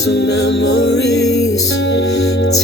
some memories,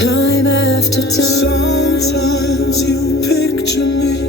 time after time. Sometimes you picture me,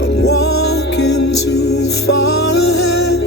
I'm walking too far ahead.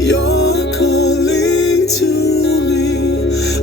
You're calling to me,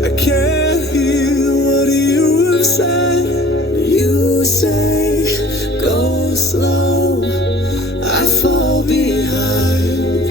I can't hear what you have said. You say, go slow, I fall behind.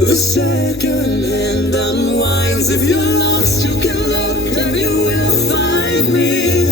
The second hand unwinds. If you're lost, you can look and you will find me.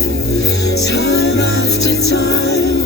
Time after time.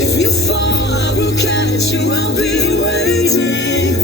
If you fall, I will catch you, I'll be waiting.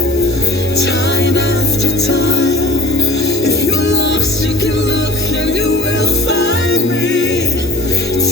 Time after time. If you're lost, you can look and you will find me.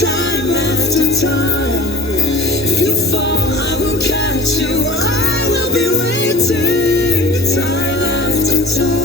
Time after time. If you fall, I will catch you, I will be waiting. Time after time.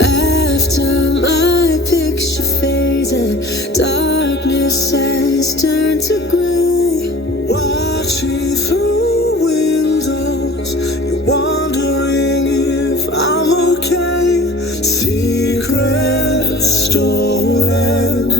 After my picture fades and darkness has turned to gray, watching through windows, you're wondering if I'm okay. Secrets stolen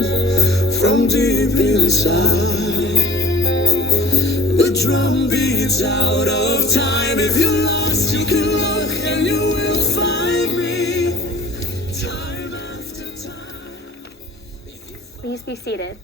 from deep inside. The drum beats out of time. If you're lost, you can look and you will find me. Time after time. Please be seated.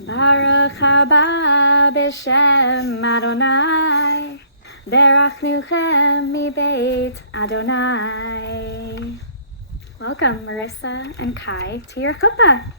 Baruch haba b'shem Adonai, berachnuchem mi beit Adonai. Welcome, Maurissa and Kai, to your chuppah,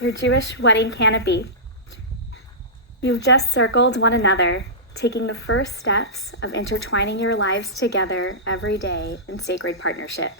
your Jewish wedding canopy. You've just circled one another, taking the first steps of intertwining your lives together every day in sacred partnership.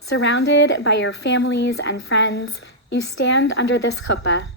Surrounded by your families and friends, you stand under this chuppah,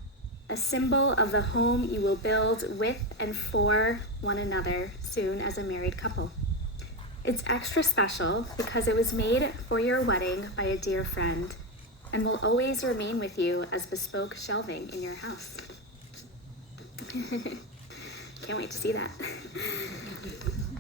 a symbol of the home you will build with and for one another soon as a married couple. It's extra special because it was made for your wedding by a dear friend and will always remain with you as bespoke shelving in your house. Can't wait to see that.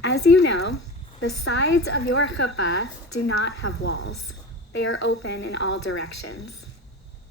As you know, the sides of your chuppah do not have walls. They are open in all directions.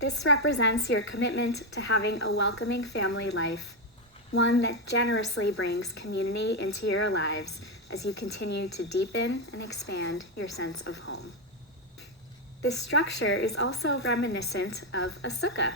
This represents your commitment to having a welcoming family life, one that generously brings community into your lives as you continue to deepen and expand your sense of home. This structure is also reminiscent of a sukkah,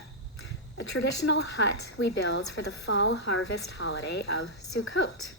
a traditional hut we build for the fall harvest holiday of Sukkot,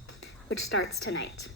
which starts tonight.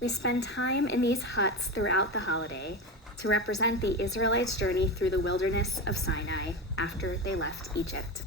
We spend time in these huts throughout the holiday to represent the Israelites' journey through the wilderness of Sinai after they left Egypt.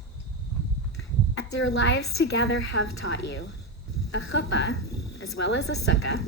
As your lives together have taught you, a chuppah, as well as a sukkah,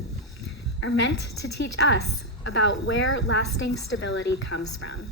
are meant to teach us about where lasting stability comes from.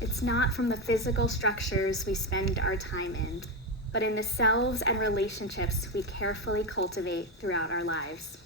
It's not from the physical structures we spend our time in, but in the selves and relationships we carefully cultivate throughout our lives.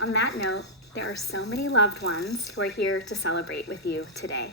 On that note, there are so many loved ones who are here to celebrate with you today.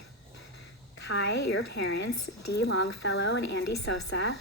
Kai, your parents, Dee Longfellow and Andy Sosa,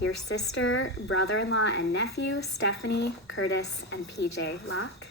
your sister, brother-in-law, and nephew, Stephanie, Curtis, and PJ Locke,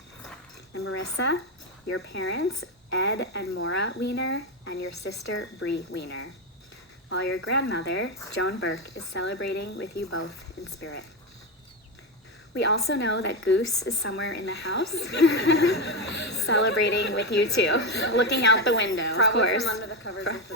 and Maurissa, your parents, Ed and Maura Wiener, and your sister, Bree Wiener, while your grandmother, Joan Burke, is celebrating with you both in spirit. We also know that Goose is somewhere in the house, celebrating with you too, looking out the window, Probably of course. from under the covers of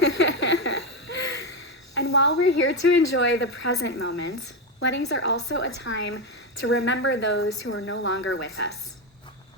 the bed. And while we're here to enjoy the present moment, weddings are also a time to remember those who are no longer with us.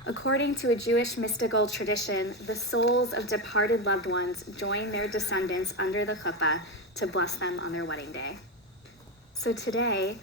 According to a Jewish mystical tradition, the souls of departed loved ones join their descendants under the chuppah to bless them on their wedding day. So today,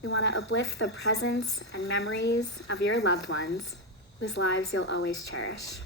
we want to uplift the presence and memories of your loved ones whose lives you'll always cherish,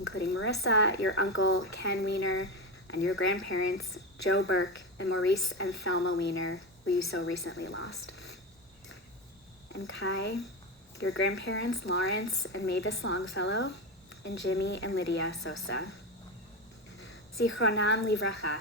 including Maurissa, your uncle Ken Wiener, and your grandparents Joe Burke and Maurice and Thelma Wiener, who you so recently lost. And Kai, your grandparents Lawrence and Mavis Longfellow, and Jimmy and Lydia Sosa. Zichronam livracha.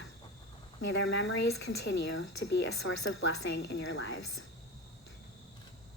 May their memories continue to be a source of blessing in your lives.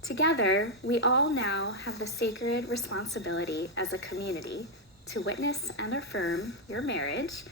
Together, we all now have the sacred responsibility as a community to witness and affirm your marriage,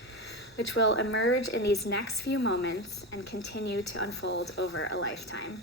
which will emerge in these next few moments and continue to unfold over a lifetime.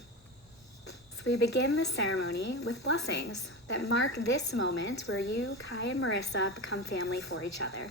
So we begin the ceremony with blessings that mark this moment where you, Kai and Maurissa, become family for each other.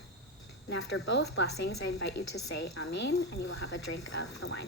And after both blessings, I invite you to say Amen, and you will have a drink of the wine.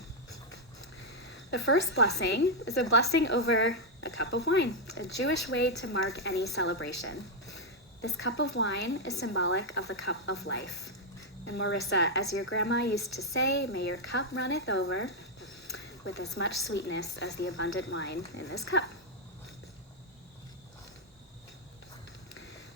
The first blessing is a blessing over a cup of wine, a Jewish way to mark any celebration. This cup of wine is symbolic of the cup of life. And Maurissa, as your grandma used to say, may your cup runneth over with as much sweetness as the abundant wine in this cup.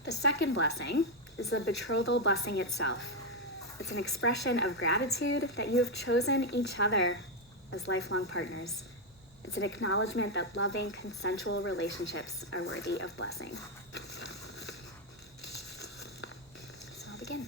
The second blessing is the betrothal blessing itself. It's an expression of gratitude that you have chosen each other as lifelong partners. It's an acknowledgement that loving, consensual relationships are worthy of blessing. So I'll begin.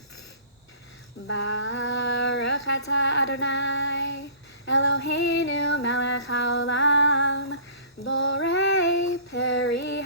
Baruch atah Adonai, Eloheinu melech haolam, borei peri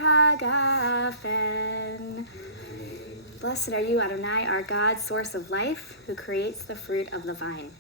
hagafen. Blessed are you, Adonai, our God, source of life, who creates the fruit of the vine.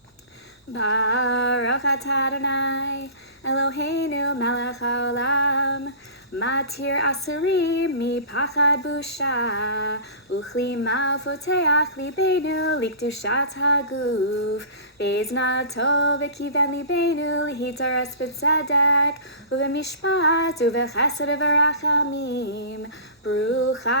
Baruch atah Adonai, Eloheinu melech haolam, matir asurim mipachad busha, uchli ma'avoteach libeinu likdushat haguf, beznato v'kiven libeinu lihitaras b'tzedek, uv'mishpat uv'chesed v'rachamim, brucha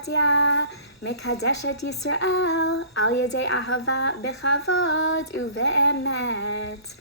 atya, Mekadeshet Yisrael, al yedei ahava bechavod uve'emet.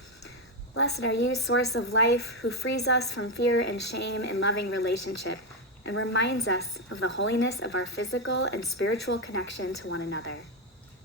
Blessed are you, source of life, who frees us from fear and shame in loving relationship and reminds us of the holiness of our physical and spiritual connection to one another.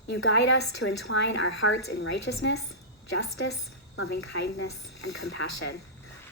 You guide us to entwine our hearts in righteousness, justice, loving kindness, and compassion.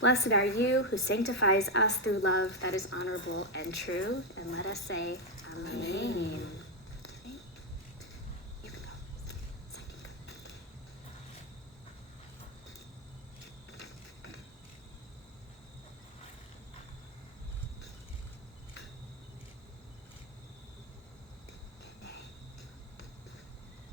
Blessed are you, who sanctifies us through love that is honorable and true. And let us say, Amen. Okay. You can go.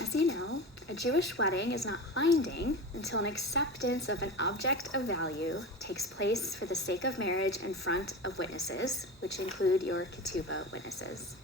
As you know, a Jewish wedding is not binding until an acceptance of an object of value takes place for the sake of marriage in front of witnesses, which include your ketubah witnesses.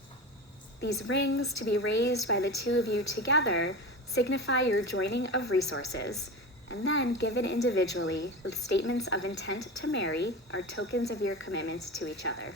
These rings, to be raised by the two of you together, signify your joining of resources, and then given individually with statements of intent to marry are tokens of your commitment to each other.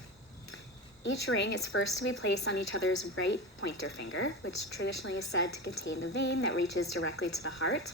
Each ring is first to be placed on each other's right pointer finger, which traditionally is said to contain the vein that reaches directly to the heart,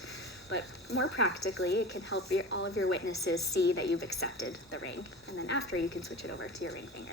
but more practically, it can help all of your witnesses see that you've accepted the ring, and then after you can switch it over to your ring finger.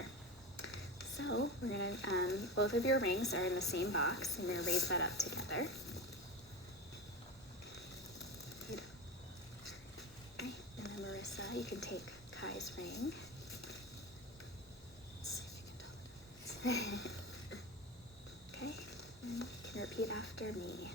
So we're gonna, both of your rings are in the same box, and we're gonna raise that up together. Okay, and then Maurissa, you can take Kai's ring. Okay, and you can repeat after me.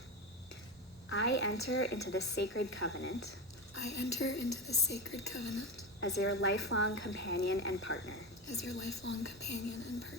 I enter into the sacred covenant. I enter into the sacred covenant As your lifelong companion and partner. as your lifelong companion and partner.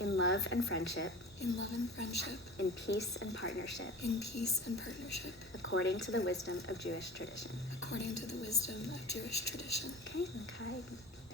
In love and friendship. In love and friendship. In peace and partnership. In peace and partnership. According to the wisdom of Jewish tradition. According to the wisdom of Jewish tradition. Okay, and Kai,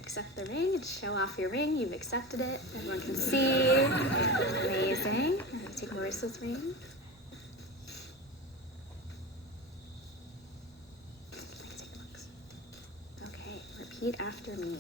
accept the ring and show off your ring. You've accepted it. Everyone can see. Amazing. I'm going to take Marissa's ring. Okay, repeat after me.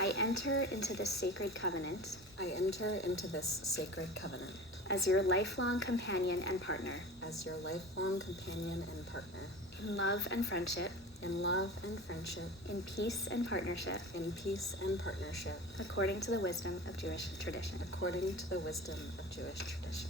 I enter into this sacred covenant. I enter into this sacred covenant As your lifelong companion and partner. as your lifelong companion and partner. In love and friendship. In love and friendship. In peace and partnership. In peace and partnership. According to the wisdom of Jewish tradition. According to the wisdom of Jewish tradition.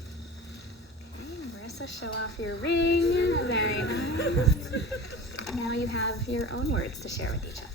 Okay, Marissa, show off your ring. Very nice. Now you have your own words to share with each other.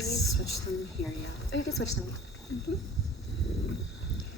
Switch them here, yeah. Oh, you can switch them. I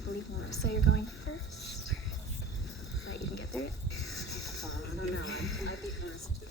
believe Maurissa, you're going first. So that you can get through it. I don't know. I might be honest with you.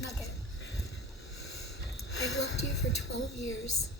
Nugget. I've loved you for 12 years,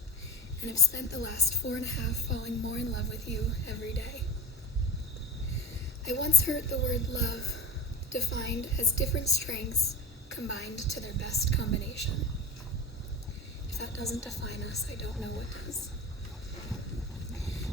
and have spent the last 4.5 falling more in love with you every day. I once heard the word love defined as different strengths combined to their best combination. If that doesn't define us, I don't know what does.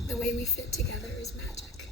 The way we fit together is magic.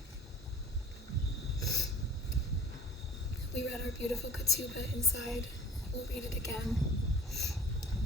We read our beautiful ketubah inside. We'll read it again.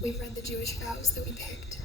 We've read the Jewish vows that we picked.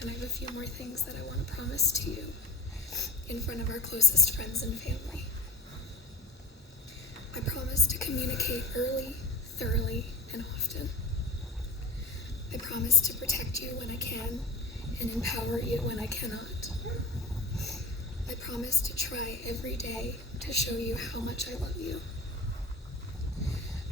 And I have a few more things that I want to promise to you in front of our closest friends and family. I promise to communicate early, thoroughly, and often. I promise to protect you when I can and empower you when I cannot. I promise to try every day to show you how much I love you.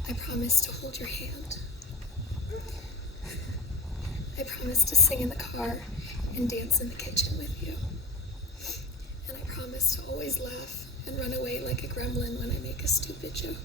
I promise to hold your hand. I promise to sing in the car and dance in the kitchen with you. And I promise to always laugh and run away like a gremlin when I make a stupid joke.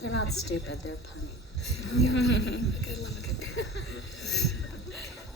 They're not stupid, they're punny. Yeah, a good love, a good.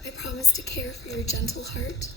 I promise to care for your gentle heart.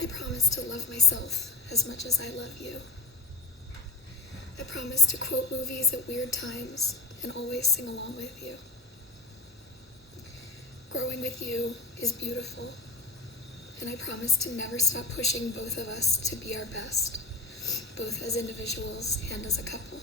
I promise to love myself as much as I love you. I promise to quote movies at weird times and always sing along with you. Growing with you is beautiful, and I promise to never stop pushing both of us to be our best, both as individuals and as a couple.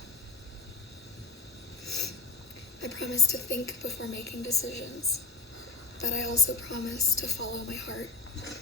I promise to think before making decisions, but I also promise to follow my heart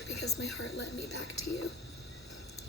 because my heart led me back to you.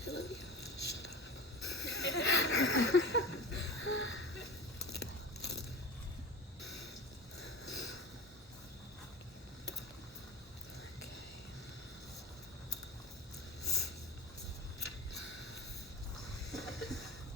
I love you. Shut up.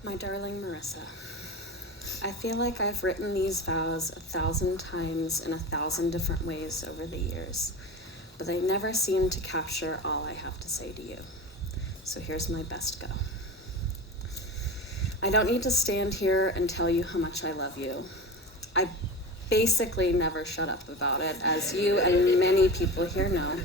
My darling Maurissa, I feel like I've written these vows 1,000 times in 1,000 different ways over the years, but they never seem to capture all I have to say to you. So here's my best go. I don't need to stand here and tell you how much I love you. I basically never shut up about it, as you and many people here know.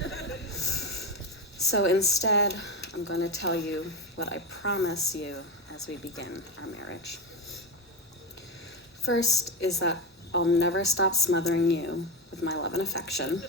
So instead, I'm going to tell you what I promise you as we begin our marriage. First is that I'll never stop smothering you with my love and affection.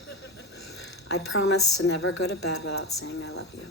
I promise to never go to bed without saying I love you.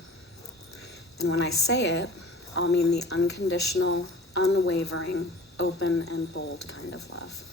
And when I say it, I'll mean the unconditional, unwavering, open, and bold kind of love.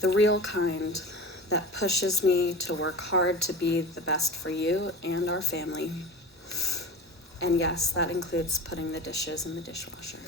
The real kind that pushes me to work hard to be the best for you and our family. And yes, that includes putting the dishes in the dishwasher.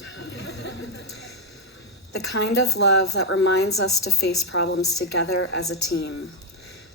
The kind of love that reminds us to face problems together as a team,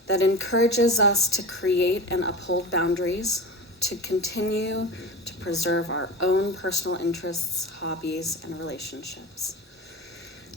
that encourages us to create and uphold boundaries, to continue to preserve our own personal interests, hobbies, and relationships.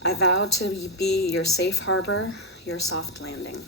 I vow to be your safe harbor, your soft landing,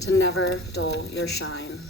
to never dull your shine,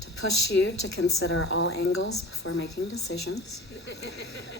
to push you to consider all angles before making decisions,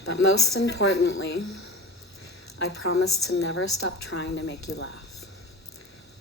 but most importantly, I promise to never stop trying to make you laugh,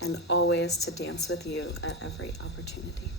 and always to dance with you at every opportunity.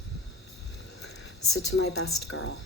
So to my best girl,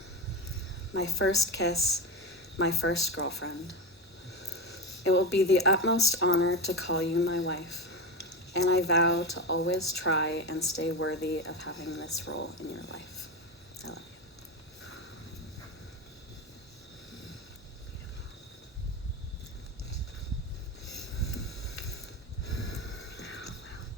my first kiss, my first girlfriend, it will be the utmost honor to call you my wife, and I vow to always try and stay worthy of having this role in your life. I love you.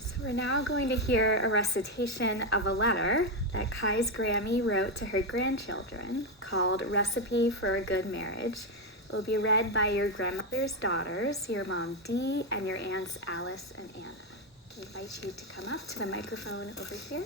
So we're now going to hear a recitation of a letter that Kai's Grammy wrote to her grandchildren called Recipe for a Good Marriage. It will be read by your grandmother's daughters, your mom Dee and your aunts Alice and Anna. I invite you to come up to the microphone over here.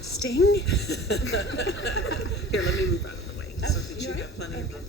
Sting? Here, let me move out of the way so that you have plenty of room.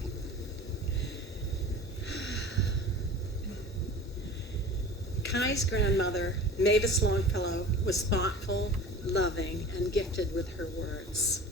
Kai's grandmother, Mavis Longfellow, was thoughtful, loving, and gifted with her words.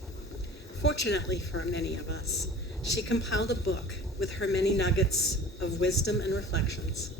Fortunately for many of us, she compiled a book with her many nuggets of wisdom and reflections.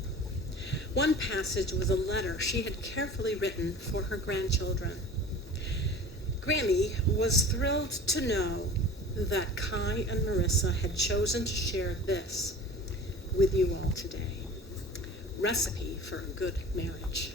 One passage was a letter she had carefully written for her grandchildren. Grammy was thrilled to know that Kai and Maurissa had chosen to share this with you all today. Recipe for a good marriage.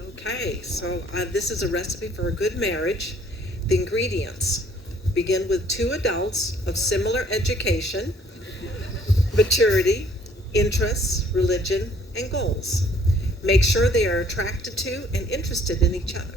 Okay, so this is a recipe for a good marriage. The ingredients begin with 2 adults of similar education, maturity, interests, religion, and goals. Make sure they are attracted to and interested in each other.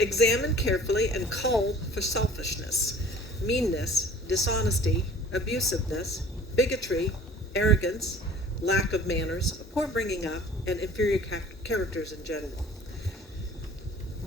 Examine carefully and cull for selfishness, meanness, dishonesty, abusiveness, bigotry, arrogance, lack of manners, poor bringing up, and inferior characters in general.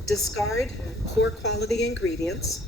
Discard poor quality ingredients.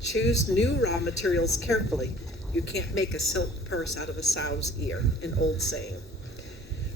Choose new raw materials carefully. You can't make a silk purse out of a sow's ear, an old saying.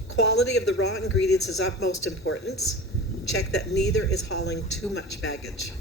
Quality of the raw ingredients is utmost importance. Check that neither is hauling too much baggage.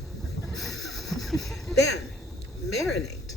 Then, marinate.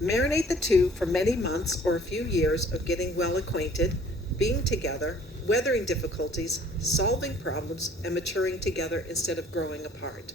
Marinate the two for many months or a few years of getting well acquainted, being together, weathering difficulties, solving problems, and maturing together instead of growing apart.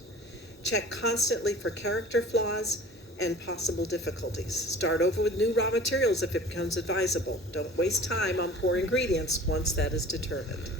Check constantly for character flaws and possible difficulties. Start over with new raw materials if it becomes advisable. Don't waste time on poor ingredients once that is determined.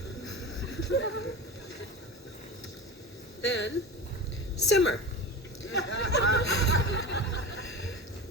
Then, simmer.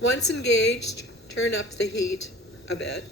Once engaged, turn up the heat a bit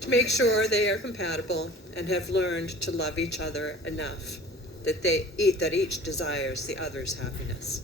to make sure they are compatible and have learned to love each other enough that each desires the other's happiness.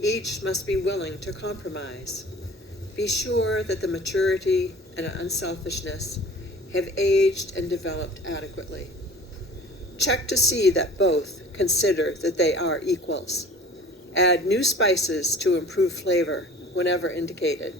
Each must be willing to compromise. Be sure that the maturity and unselfishness have aged and developed adequately. Check to see that both consider that they are equals. Add new spices to improve flavor whenever indicated.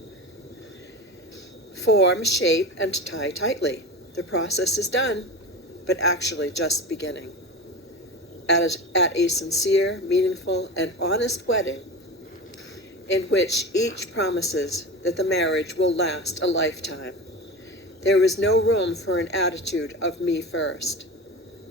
Form, shape, and tie tightly. The process is done, but actually just beginning. At a sincere, meaningful, and honest wedding, in which each promises that the marriage will last a lifetime, there is no room for an attitude of me first.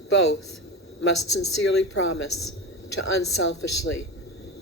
Both must sincerely promise to unselfishly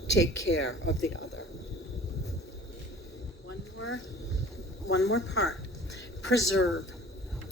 take care of the other. One more part. Preserve.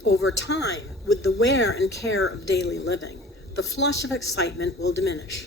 Over time, with the wear and tear of daily living, the flush of excitement will diminish.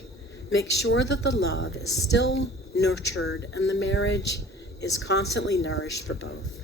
Make sure that the love is still nurtured and the marriage is constantly nourished for both.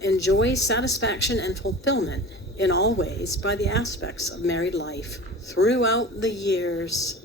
Enjoy satisfaction and fulfillment in all ways by the aspects of married life throughout the years.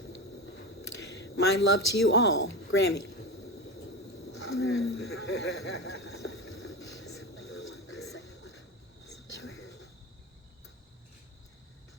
My love to you all, Grammy.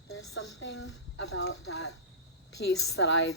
There's something about that piece that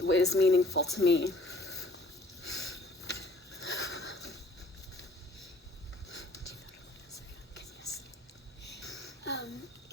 is meaningful to me.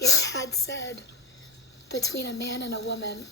It had said between a man and a woman,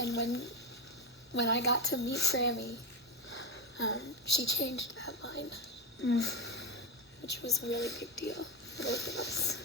and when I got to meet Grammy, she changed that line, which was a really big deal for both of us.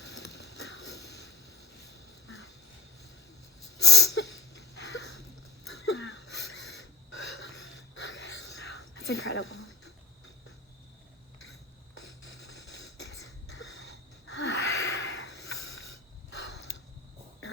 That's incredible.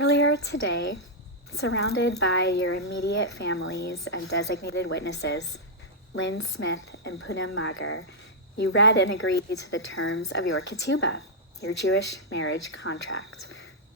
Earlier today, surrounded by your immediate families and designated witnesses, Lynn Smith and Poonam Magar, you read and agreed to the terms of your ketubah, your Jewish marriage contract,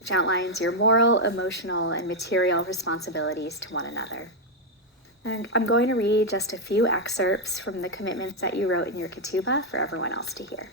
which outlines your moral, emotional, and material responsibilities to one another. And I'm going to read just a few excerpts from the commitments that you wrote in your ketubah for everyone else to hear.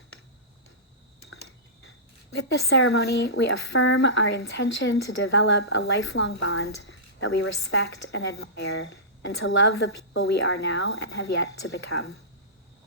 With this ceremony, we affirm our intention to develop a lifelong bond that we respect and admire, and to love the people we are now and have yet to become.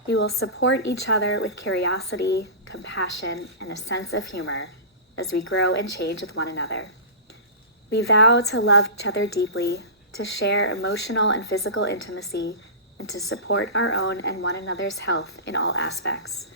We will support each other with curiosity, compassion, and a sense of humor as we grow and change with one another. We vow to love each other deeply, to share emotional and physical intimacy, and to support our own and one another's health in all aspects.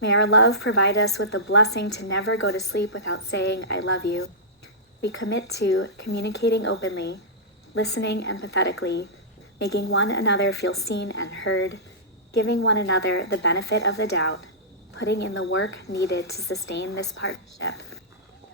May our love provide us with the blessing to never go to sleep without saying, I love you. We commit to communicating openly, listening empathetically, making one another feel seen and heard, giving one another the benefit of the doubt, putting in the work needed to sustain this partnership,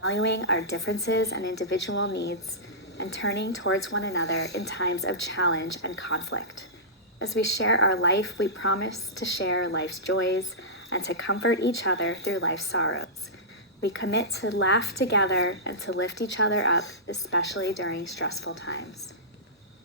valuing our differences and individual needs, and turning towards one another in times of challenge and conflict. As we share our life, we promise to share life's joys and to comfort each other through life's sorrows. We commit to laugh together and to lift each other up, especially during stressful times.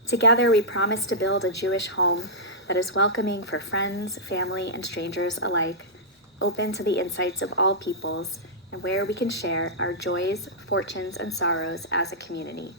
Together, we promise to build a Jewish home that is welcoming for friends, family, and strangers alike, open to the insights of all peoples, and where we can share our joys, fortunes, and sorrows as a community.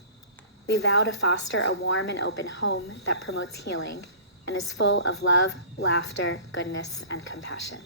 We vow to foster a warm and open home that promotes healing and is full of love, laughter, goodness, and compassion.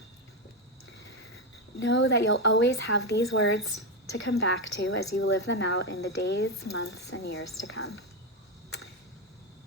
Know that you'll always have these words to come back to as you live them out in the days, months, and years to come.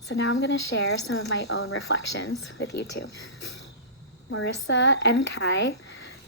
So now I'm going to share some of my own reflections with you two. Maurissa and Kai,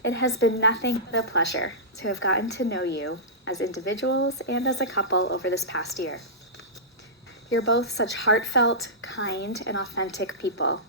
it has been nothing but a pleasure to have gotten to know you as individuals and as a couple over this past year. You're both such heartfelt, kind, and authentic people.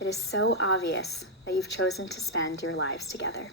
It is so obvious that you've chosen to spend your lives together.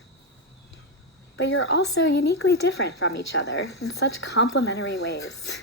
But you're also uniquely different from each other in such complementary ways.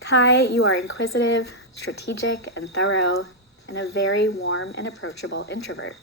Kai, you are inquisitive, strategic, and thorough, and a very warm and approachable introvert.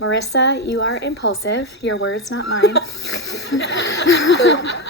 Maurissa, you are impulsive, your words, not mine.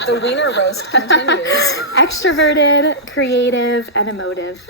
The wiener roast continues. Extroverted, creative, and emotive.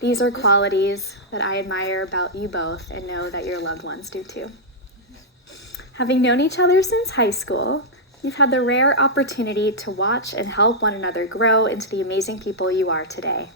These are qualities that I admire about you both and know that your loved ones do too. Having known each other since high school, you've had the rare opportunity to watch and help one another grow into the amazing people you are today.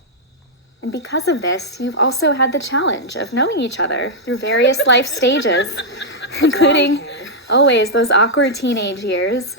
And because of this, you've also had the challenge of knowing each other through various life stages, including always those awkward teenage years.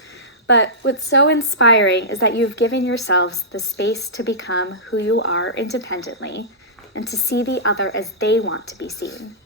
But what's so inspiring is that you've given yourselves the space to become who you are independently and to see the other as they want to be seen,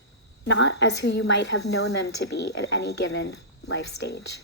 not as who you might have known them to be at any given life stage,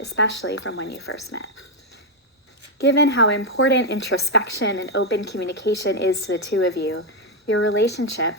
especially from when you first met. Given how important introspection and open communication is to the two of you, your relationship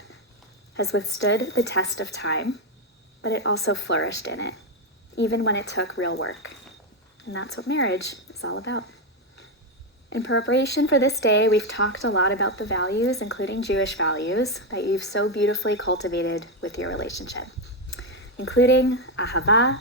has withstood the test of time, but it also flourished in it, even when it took real work. And that's what marriage is all about. In preparation for this day, we've talked a lot about the values, including Jewish values, that you've so beautifully cultivated with your relationship, including ahava,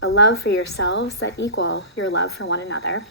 a love for yourselves that equal your love for one another,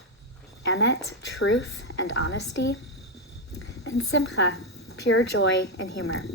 emet, truth and honesty, and simcha, pure joy and humor.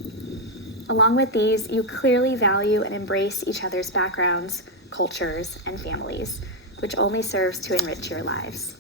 Along with these, you clearly value and embrace each other's backgrounds, cultures, and families, which only serves to enrich your lives.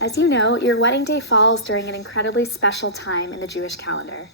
As you know, your wedding day falls during an incredibly special time in the Jewish calendar.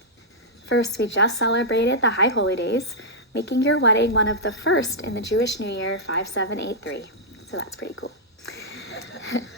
First, we just celebrated the High Holy Days, making your wedding one of the first in the Jewish New Year 5783. So that's pretty cool.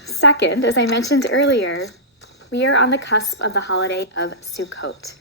Second, as I mentioned earlier, we are on the cusp of the holiday of Sukkot,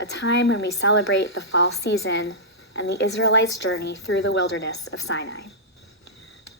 a time when we celebrate the fall season and the Israelites' journey through the wilderness of Sinai.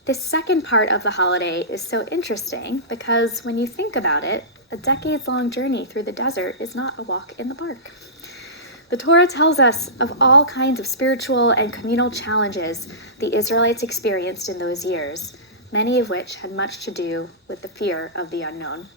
This second part of the holiday is so interesting because when you think about it, a decades-long journey through the desert is not a walk in the park. The Torah tells us of all kinds of spiritual and communal challenges the Israelites experienced in those years, many of which had much to do with the fear of the unknown.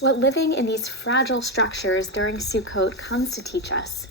What living in these fragile structures during Sukkot comes to teach us,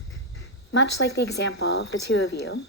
much like the example of the two of you,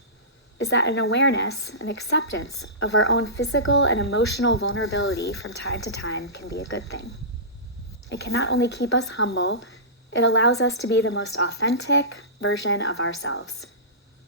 is that an awareness and acceptance of our own physical and emotional vulnerability from time to time can be a good thing. It can not only keep us humble, it allows us to be the most authentic version of ourselves,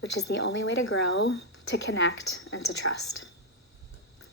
which is the only way to grow, to connect, and to trust.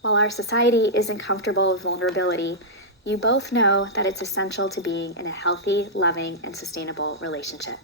While our society isn't comfortable with vulnerability, you both know that it's essential to being in a healthy, loving, and sustainable relationship.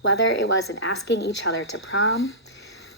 Whether it was in asking each other to prom,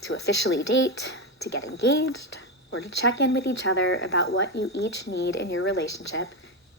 to officially date, to get engaged, or to check in with each other about what you each need in your relationship,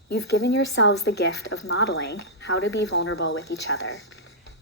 you've given yourselves the gift of modeling how to be vulnerable with each other.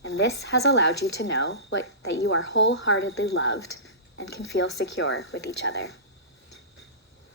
And this has allowed you to know that you are wholeheartedly loved and can feel secure with each other.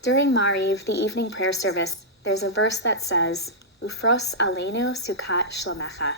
During Mariv, the evening prayer service, there's a verse that says, Ufros aleinu sukkot shlomecha,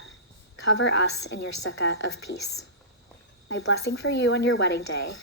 cover us in your sukkah of peace. My blessing for you on your wedding day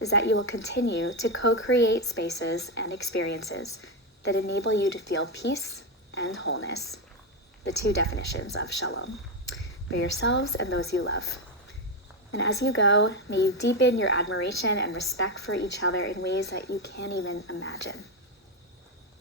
is that you will continue to co-create spaces and experiences that enable you to feel peace and wholeness, the two definitions of shalom, for yourselves and those you love. And as you go, may you deepen your admiration and respect for each other in ways that you can't even imagine.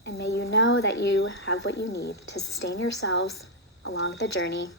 And may you know that you have what you need to sustain yourselves along the journey,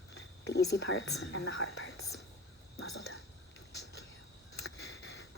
the easy parts and the hard parts. Mazel tov.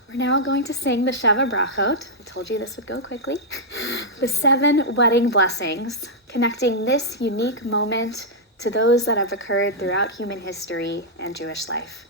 We're now going to sing the Sheva Brachot. I told you this would go quickly. The 7 wedding blessings, connecting this unique moment to those that have occurred throughout human history and Jewish life.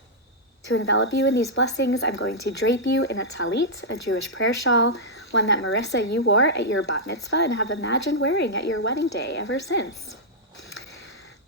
To envelop you in these blessings, I'm going to drape you in a talit, a Jewish prayer shawl, one that Maurissa, you wore at your bat mitzvah and have imagined wearing at your wedding day ever since.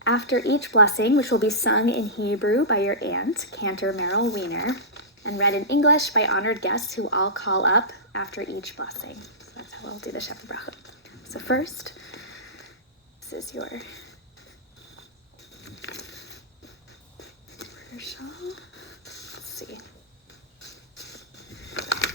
After each blessing, which will be sung in Hebrew by your aunt, Cantor Merrill Weiner, and read in English by honored guests who I'll call up after each blessing. So that's how I'll do the Sheva Brachot. So first, this is your prayer shawl. Let's see.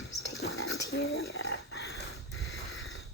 Just taking an end here. Yeah.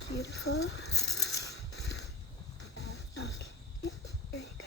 Beautiful. Okay. There you go.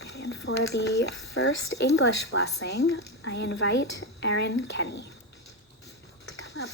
Okay, and for the first English blessing, I invite Erin Kenny to come up.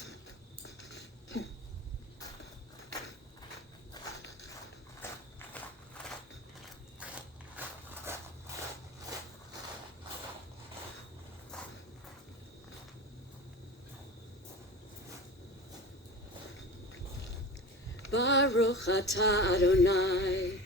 Baruch atah Adonai,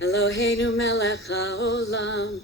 Eloheinu melech haolam,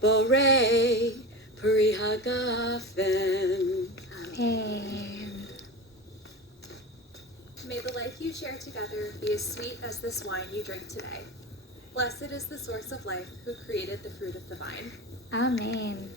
borei peri hagafen. Amen. May the life you share together be as sweet as this wine you drink today. Blessed is the source of life who created the fruit of the vine. Amen.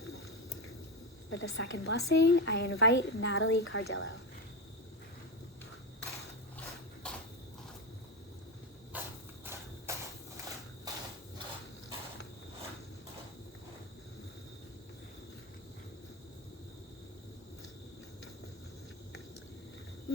For the second blessing, I invite Natalie Cardillo.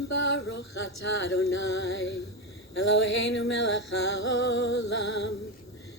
Baruch atah Adonai, Eloheinu melech haolam,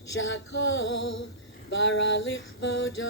shehakol bara lichvodo.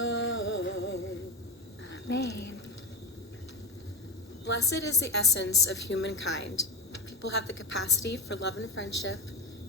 Amen. Blessed is the essence of humankind. People have the capacity for love and friendship,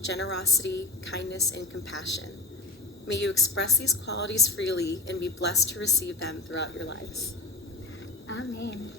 generosity, kindness, and compassion. May you express these qualities freely and be blessed to receive them throughout your lives. Amen.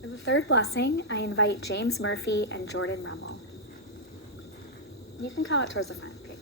For the third blessing, I invite James Murphy and Jordan Rummel. You can come out towards the front. Okay.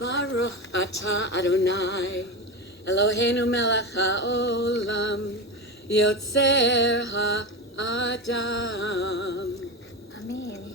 Baruch atah Adonai, Eloheinu melech haolam, yotzer ha'adam. Amen.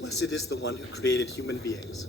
Blessed is the one who created human beings.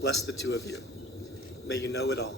Bless the two of you. May you know it all.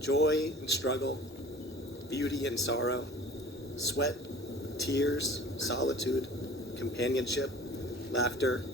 Joy and struggle, beauty and sorrow, sweat, tears, solitude, companionship, laughter,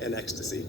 and ecstasy.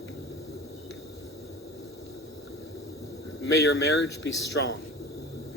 May your marriage be strong,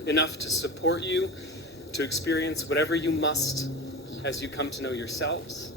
enough to support you, to experience whatever you must as you come to know yourselves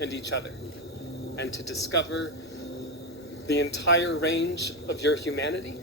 and each other. and to discover the entire range of your humanity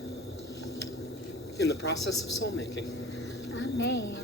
in the process of soul making. Amen.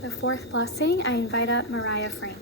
The fourth blessing, I invite up Mariah Frank.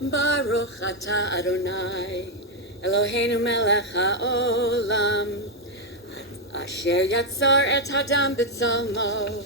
Baruch atah Adonai, Eloheinu melech haolam, asher yatzar et hadam b'tzalmo,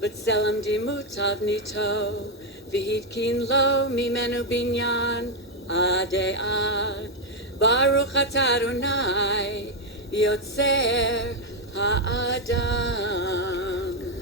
b'tzelem dimut avnito, v'hitkin lo mimenu binyan adei ad. Baruch atah Adonai, yotzer ha'adam.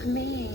Amen.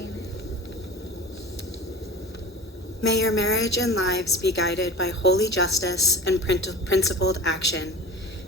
May your marriage and lives be guided by holy justice and principled action.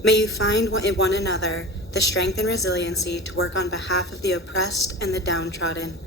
May you find in one another the strength and resiliency to work on behalf of the oppressed and the downtrodden.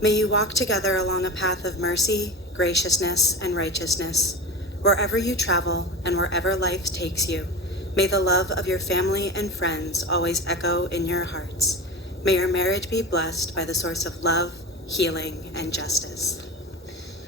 May you walk together along a path of mercy, graciousness, and righteousness. Wherever you travel and wherever life takes you, may the love of your family and friends always echo in your hearts. May your marriage be blessed by the source of love, healing, and justice.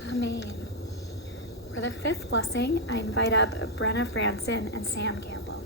Amen. For the fifth blessing, I invite up Brenna Franson and Sam Campbell.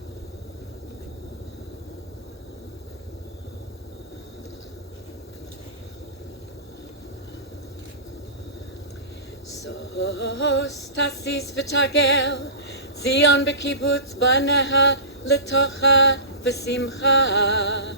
Sos tasis v'tagel, Zion b'kibbutz baneha letocha v'simcha.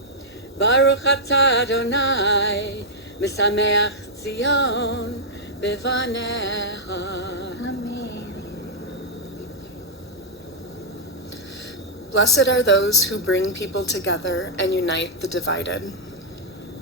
Baruch atah Adonai, mesameach Zion b'vaneha. Amen. Blessed are those who bring people together and unite the divided.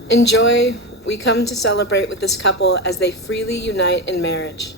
In joy, we come to celebrate with this couple as they freely unite in marriage.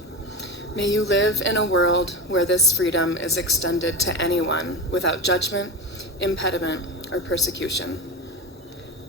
May you live in a world where this freedom is extended to anyone without judgment, impediment, or persecution.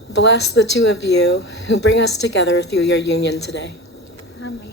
Bless the two of you who bring us together through your union today. Amen.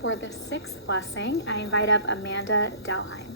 For the sixth blessing, I invite up Amanda Delheim.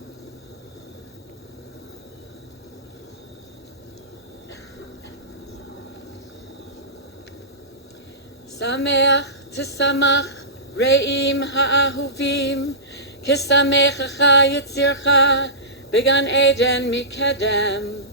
Sameach tsamach re'im ha'ahuvim, kisamechacha yitzircha, began Eden mikedem,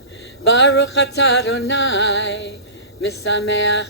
Baruch atah Adonai, misameach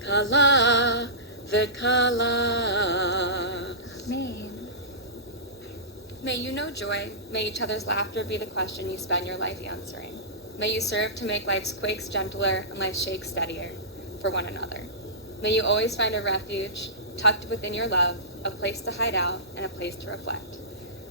kala v'kala. Amen. May you know joy. May each other's laughter be the question you spend your life answering. May you serve to make life's quakes gentler and life's shakes steadier for one another. May you always find a refuge tucked within your love, a place to hide out, and a place to reflect.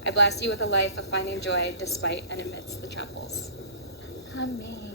I bless you with a life of finding joy despite and amidst the troubles. Amen.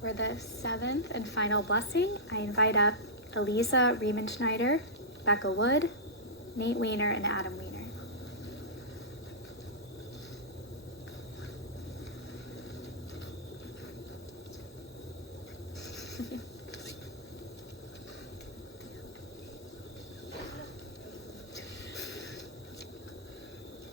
For the seventh and final blessing, I invite up Eliza Riemenschneider, Becca Wood, Nate Weiner, and Adam Weiner.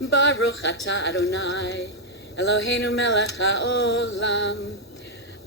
Baruch atah Adonai, Eloheinu melech haolam,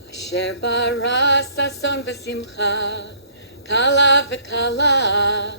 asher bara sason v'simcha, kala v'kala,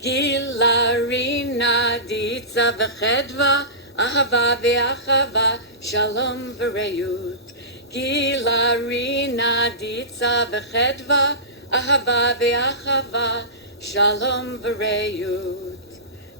gila rina ditza v'chedva, ahava v'achava, shalom v'reyut. Gila rina ditza v'chedva, ahava v'achava, shalom v'reyut.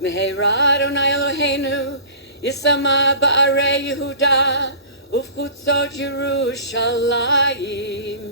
Meheira Adonai Eloheinu, Yisama ba'arei Yehuda, ufchutzot Yerushalayim.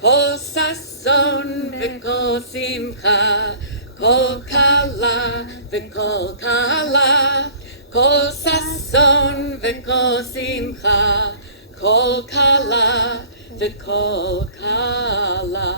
Kol sason v'kol simcha, kol kala v'kol kala. Kol sason v'kol simcha, kol kala v'kol kala.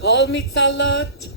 Kol mitzalot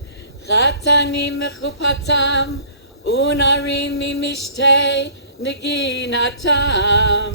Chatanim mechupatam, unarim mimishte neginatam.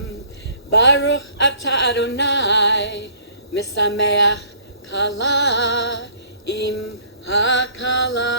Baruch atah Adonai, misameach kala im hakala.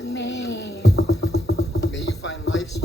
Amen. May you find life's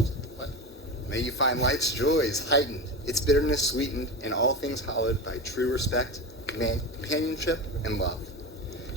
find life's joys heightened, its bitterness sweetened, and all things hallowed by true respect, companionship, and love.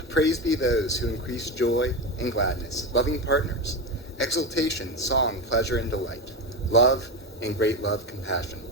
Praise be those who increase joy and gladness, loving partners, exultation, song, pleasure, and delight, love and great love, compassion,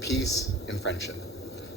peace and friendship.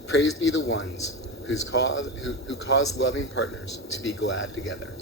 Praise be the ones who cause loving partners to be glad together.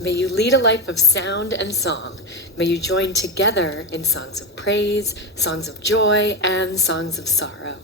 May you lead a life of sound and song. May you join together in songs of praise, songs of joy, and songs of sorrow.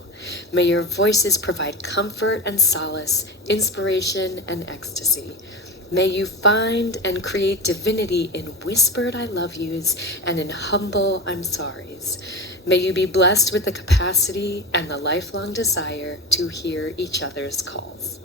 May your voices provide comfort and solace, inspiration and ecstasy. May you find and create divinity in whispered I love yous and in humble I'm sorries. May you be blessed with the capacity and the lifelong desire to hear each other's calls.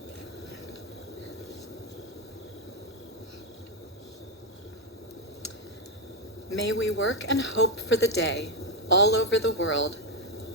May we work and hope for the day, all over the world,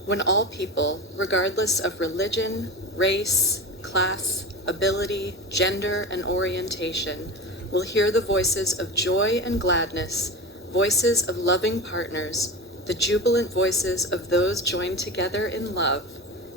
when all people, regardless of religion, race, class, ability, gender, and orientation, will hear the voices of joy and gladness, voices of loving partners, the jubilant voices of those joined together in love,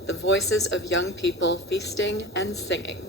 the voices of young people feasting and singing.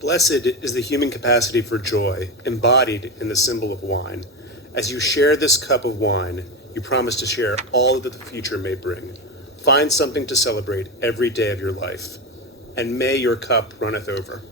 Blessed is the human capacity for joy, embodied in the symbol of wine. As you share this cup of wine, you promise to share all that the future may bring. Find something to celebrate every day of your life, and may your cup runneth over.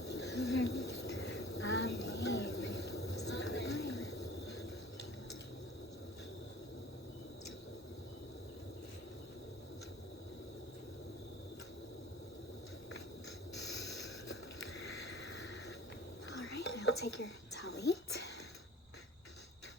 I'll take your talit.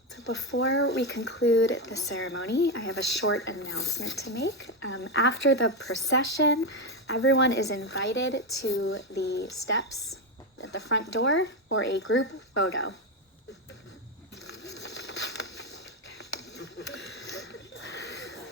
So before we conclude the ceremony, I have a short announcement to make. After the procession, everyone is invited to the steps at the front door for a group photo.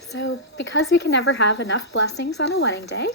So because we can never have enough blessings on a wedding day,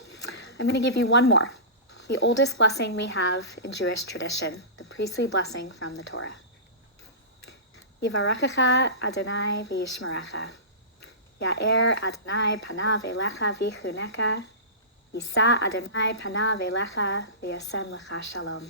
I'm going to give you one more. The oldest blessing we have in Jewish tradition, the priestly blessing from the Torah. Yivarechecha Adonai v'yishmerecha. Ya'er Adonai panav elecha v'chuneka. Yisa Adonai panav elecha v'yasem lecha shalom.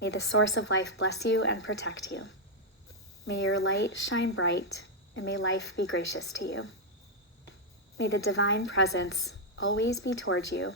May the source of life bless you and protect you. May your light shine bright, and may life be gracious to you. May the divine presence always be towards you,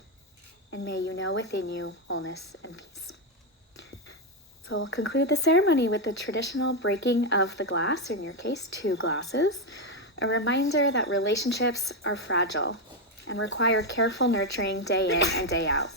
and may you know within you wholeness and peace. So we'll conclude the ceremony with the traditional breaking of the glass, in your case, 2 glasses, a reminder that relationships are fragile and require careful nurturing day in and day out.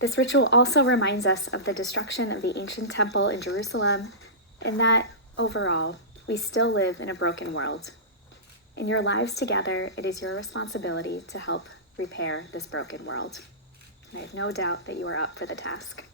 This ritual also reminds us of the destruction of the ancient temple in Jerusalem, and that, overall, we still live in a broken world. In your lives together, it is your responsibility to help repair this broken world. And I have no doubt that you are up for the task.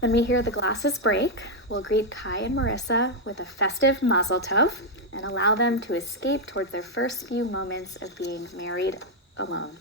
When we hear the glasses break, we'll greet Kai and Maurissa with a festive mazel tov and allow them to escape towards their first few moments of being married alone.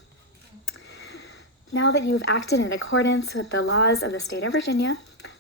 Now that you've acted in accordance with the laws of the state of Virginia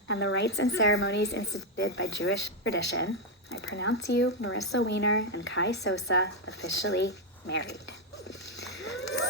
and the rites and ceremonies instituted by Jewish tradition, I pronounce you, Maurissa Weiner and Kai Sosa, officially married.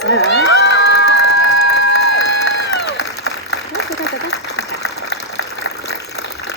So,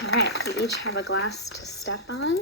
all right, we each have a glass to step on.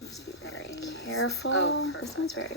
Just be very careful. Oh, this one's very,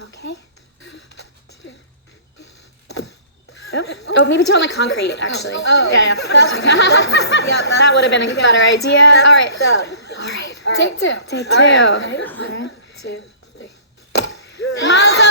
Okay. Oh, maybe 2 on the concrete, actually. Yeah. That would have been a better idea. All right. Take 2. Take 2. All right. 1, 2, 3. Mazel